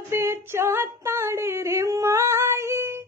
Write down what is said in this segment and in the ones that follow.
बेचा ताड़े रे माई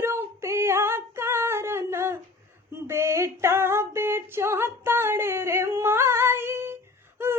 रुपया कारण, बेटा बेचा ताड़े रे माई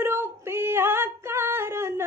रुपया कारण।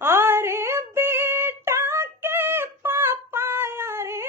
अरे बेटा के पापा, अरे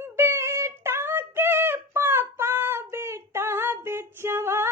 बेटा के पापा, बेटा बेचवा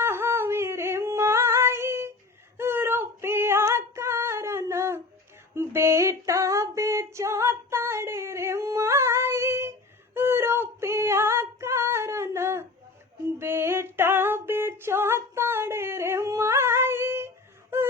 मेरे माई रुपया कारण, बेटा बेचा ताड़े रे माई रुपया कारण, बेटा बेचा ताड़े रे माई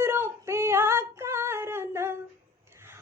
रुपया कारण।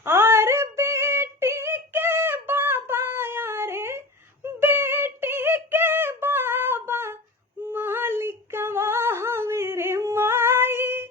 अरे बेटी के बाबा, अरे बेटी के बाबा, मालिकवा मेरे माई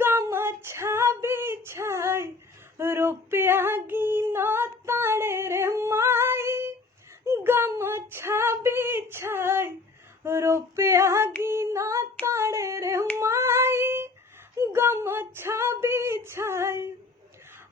गमछा बिछाई रुपया गिना ताड़े रे माई, गमछा बिछाई रुपया गिना ताड़े रे माई, गमछा बिछाई।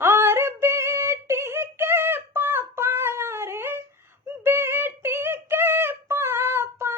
और बेटी के पापा, अरे बेटी के पापा,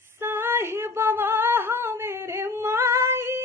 साहिबवा मेरे माई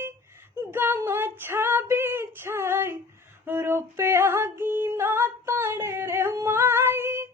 गमछा बिछाई रुपया गिना ताड़े रे माई,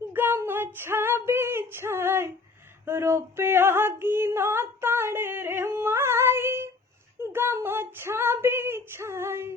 गमछा बिछाई रुपया गिना ताड़े रे माई, गमछा बिछाई।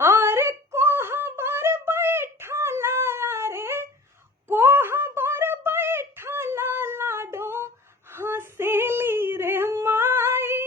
अरे कोहबर बैठला, अरे कोहबर बैठला लाडो हंसेली रे माई,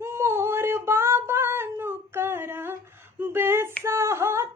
मोर बाबा नो करा बेसा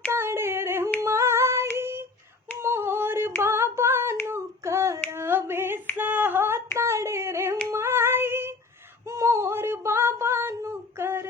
ताड़े रे माई, मोर बाबा नो करा बेसा ताड़े रे माई, मोर बाबा नो कर।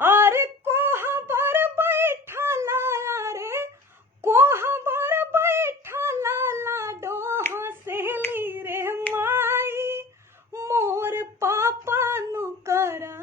अरे कोहबर बैठला, अरे कोहबर बैठला लाडो हंसेली रे माई, मोर पापा नो करा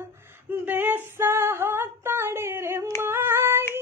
बेसा ताड़े रे माई,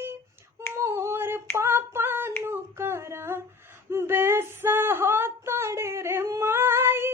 मोर पापा नो करा बेसा ताड़े रे माई,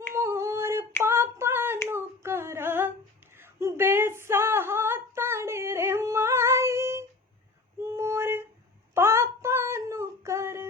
मोर पापा नो करा बेसा ताड़े रे माई, मोर पापा नो कर।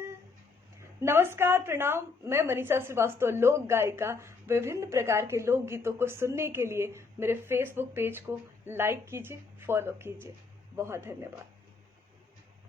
नमस्कार, प्रणाम। मैं मनीषा श्रीवास्तव, लोक गायिका। विभिन्न प्रकार के लोक गीतों को सुनने के लिए मेरे फेसबुक पेज को लाइक कीजिए, फॉलो कीजिए। बहुत धन्यवाद।